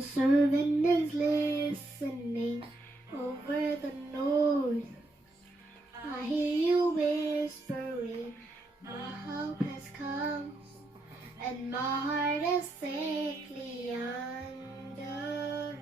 Your servant is listening over the north. I hear you whispering, my help has come, and my heart is safely undone.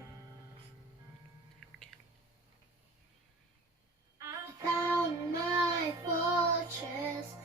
I found my fortress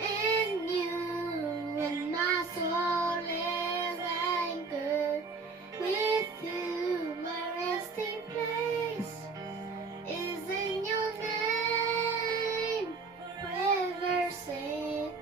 in you, and my soul is anchored with you. My resting place is in your name, forever safe.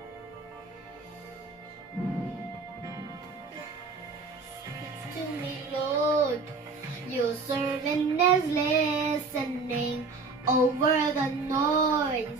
To me, Lord, your servant is listening over the noise.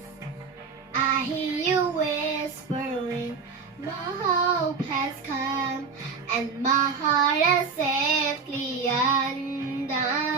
I hear you whispering, my hope has come, and my heart is safely undone.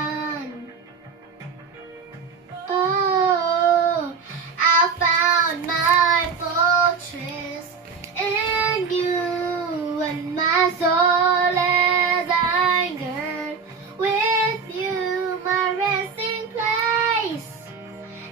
Oh, I found my fortress in you, and my soul is anchored with you. My resting place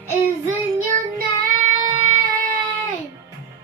is in your name.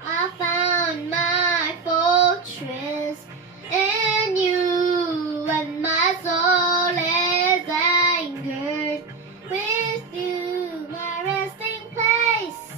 I found my fortress in you, and my soul is anchored with you. My resting place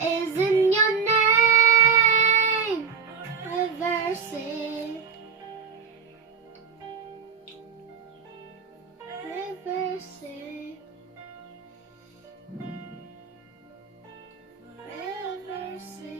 is in your name, forever safe. Forever safe. Forever safe.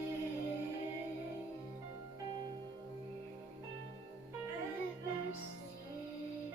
Forever safe.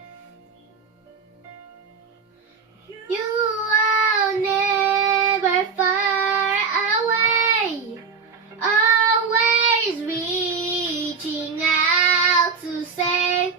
You are never far away, always reaching out to save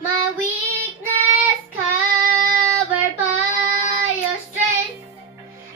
my weakness, covered by your strength,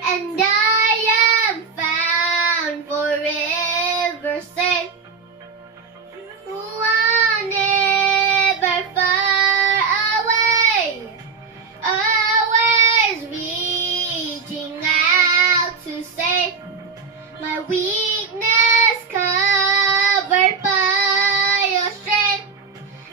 and I am found forever safe. You are never far away, always reaching out to save my weakness, covered by your strength,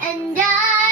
and I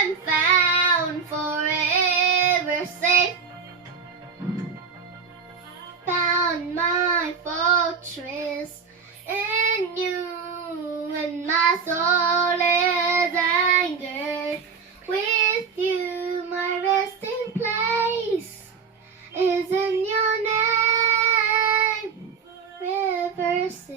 am found forever safe. Found my fortress in you, and my soul